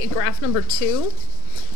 Okay, graph number 2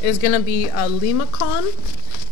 is going to be a limacon.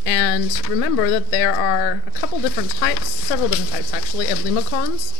And remember that there are a couple different types, several different types actually, of limacons.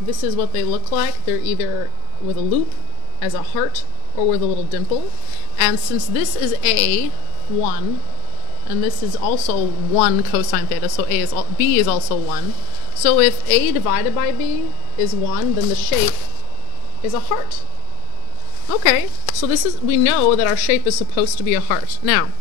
This is what they look like. They're either with a loop as a heart or with a little dimple. And since this is A1, and this is also 1 cosine theta, so B is also 1. So if A divided by B is 1, then the shape is a heart. Okay, so we know that our shape is supposed to be a heart. Now,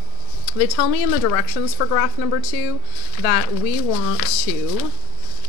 they tell me in the directions for graph number 2 that we want to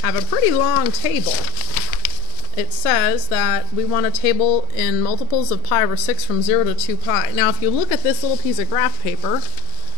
have a pretty long table. It says that we want a table in multiples of pi over 6 from 0 to 2 pi. Now, if you look at this little piece of graph paper,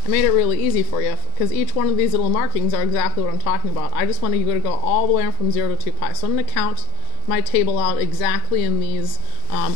I made it really easy for you because each one of these little markings are exactly what I'm talking about. I just want you to go all the way from 0 to 2 pi. So I'm going to count my table out exactly in these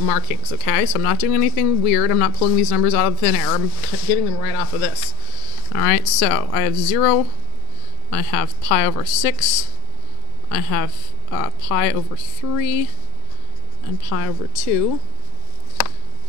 markings, okay? So I'm not doing anything weird. I'm not pulling these numbers out of thin air. I'm getting them right off of this. All right, so I have 0. I have pi over 6. I have pi over 3 and pi over 2.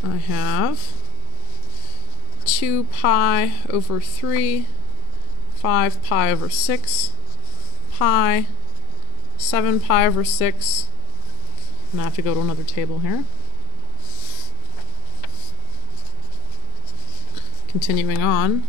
I have 2 pi over 3, 5 pi over 6, pi, 7 pi over 6. I'm going to have to go to another table here. Continuing on,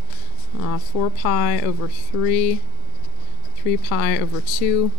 4 pi over 3, 3 pi over 2,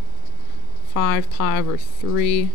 5 pi over 3,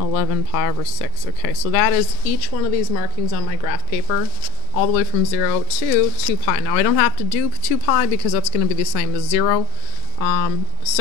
11 pi over 6. Okay, so that is each one of these markings on my graph paper, all the way from 0 to 2 pi. Now I don't have to do 2 pi because that's going to be the same as 0. If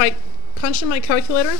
I punch in my calculator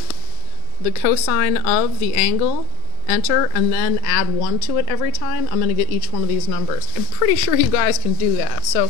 the cosine of the angle, enter, and then add 1 to it every time, I'm going to get each one of these numbers. I'm pretty sure you guys can do that. So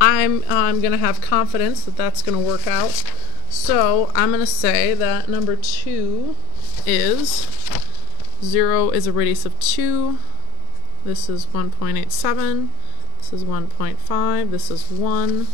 I'm going to have confidence that that's going to work out. So I'm going to say that number 2 is 0 is a radius of 2. This is 1.87. This is 1.5. This is 1.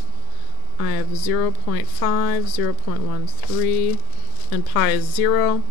I have 0.5, 0.13, and pi is 0.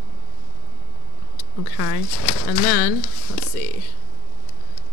Okay, and then, let's see,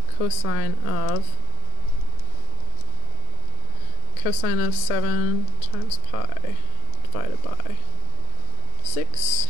cosine of 7 times pi divided by 6,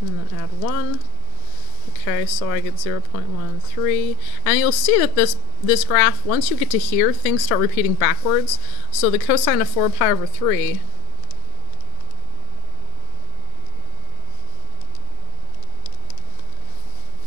and then add 1. Okay, so I get 0.13, and you'll see that this graph, once you get to here, things start repeating backwards. So the cosine of 4 pi over 3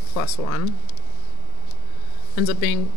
plus 1 ends up being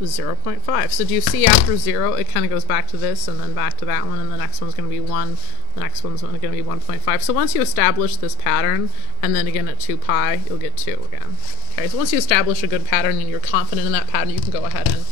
0.5. So do you see after 0 it kind of goes back to this and then back to that one, and the next one's going to be 1, the next one's going to be 1.5. So once you establish this pattern, and then again at 2 pi, you'll get 2 again. Okay, so once you establish a good pattern and you're confident in that pattern, you can go ahead and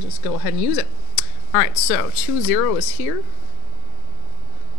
just go ahead and use it. All right, so 2, 0 is here.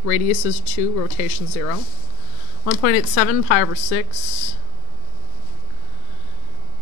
Radius is 2, rotation 0. 1.87 pi over 6.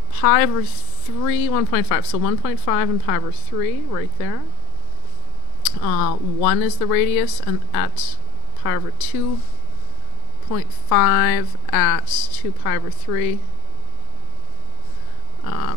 Pi over 3, 1.5. So 1.5 and pi over 3 right there. 1 is the radius, and at pi over 2.5 at 2 pi over 3.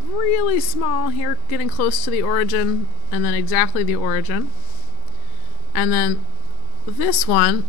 Really small here, getting close to the origin, and then exactly the origin. And then this one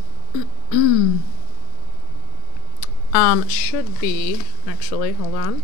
should be, actually, hold on.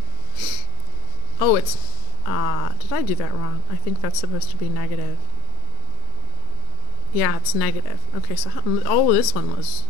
Oh, it's, did I do that wrong? I think that's supposed to be negative. Yeah, it's negative. Okay, so, oh, this one was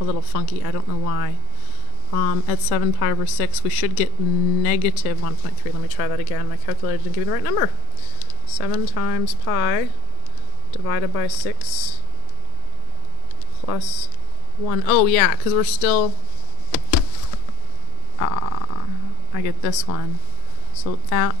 a little funky. I don't know why. At 7 pi over 6, we should get negative 1.3. Let me try that again. My calculator didn't give me the right number. 7 times pi divided by 6 plus 1. Oh, yeah, because we're still, I get this one. So that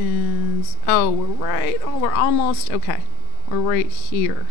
is, oh, we're right, oh, we're almost, okay. We're right here.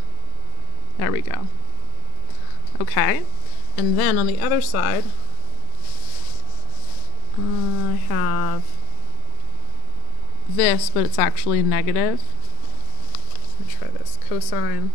There we go. Okay, and then on the other side, I have this, but it's actually negative. Let me try this. Cosine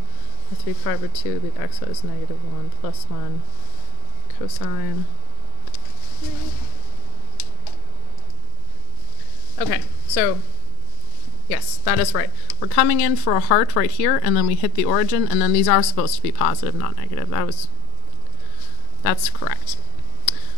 of 3 pi over 2, the x is negative 1 plus 1. Cosine. Okay, so yes, that is right. We're coming in for a heart right here, and then we hit the origin, and then these are supposed to be positive, not negative. That's correct.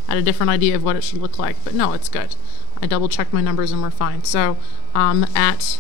I had a different idea of what it should look like, but no, it's good. I double checked my numbers and we're fine. So at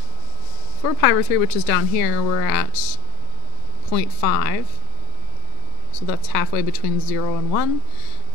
4 pi over 3, which is down here, we're at 0.5. So that's halfway between 0 and 1.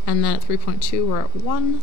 And then at 3.2, we're at 1.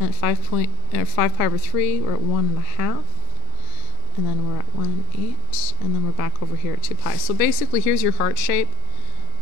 And at 5 pi over 3, we're at 1.5. And then we're at 1 and 8. And then we're back over here at 2 pi. So basically, here's your heart shape.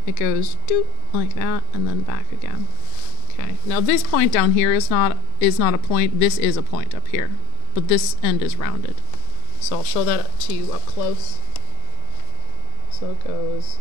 It goes doot like that, and then back again. Okay. Now this point down here is not a point. This is a point up here, but this end is rounded. So I'll show that to you up close. So it goes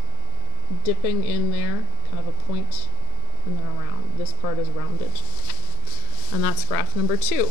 dipping in there, kind of a point, and then around. This part is rounded. And that's graph number 2.